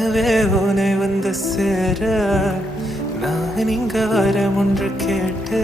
கனவே உனை வந்து சேர நான் இங்க வரம் ஒன்று கேட்டு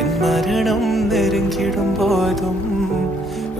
என் மரணம் நெருங்கிடும் போதும்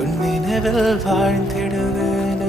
உன் நினைவில் வாழ்ந்திடுவேன்.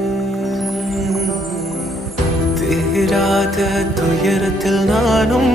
தீராத துயரத்தில் நானும்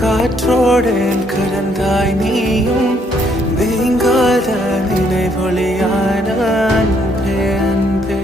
காற்றோடேன் கலந்தாய் நீயும் நீங்காத நினைவொளியான அன்பே அன்பே.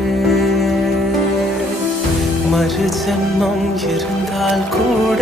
மறு ஜன்மம் இருந்தால் கூட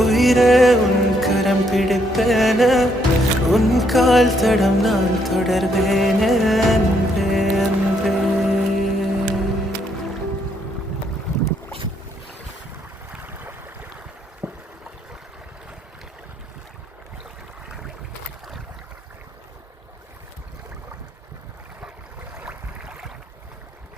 உயிரே உன் கரம் பிடிப்பேன உன் கால் தடம் நான் தொடர்வேன் அன்பே.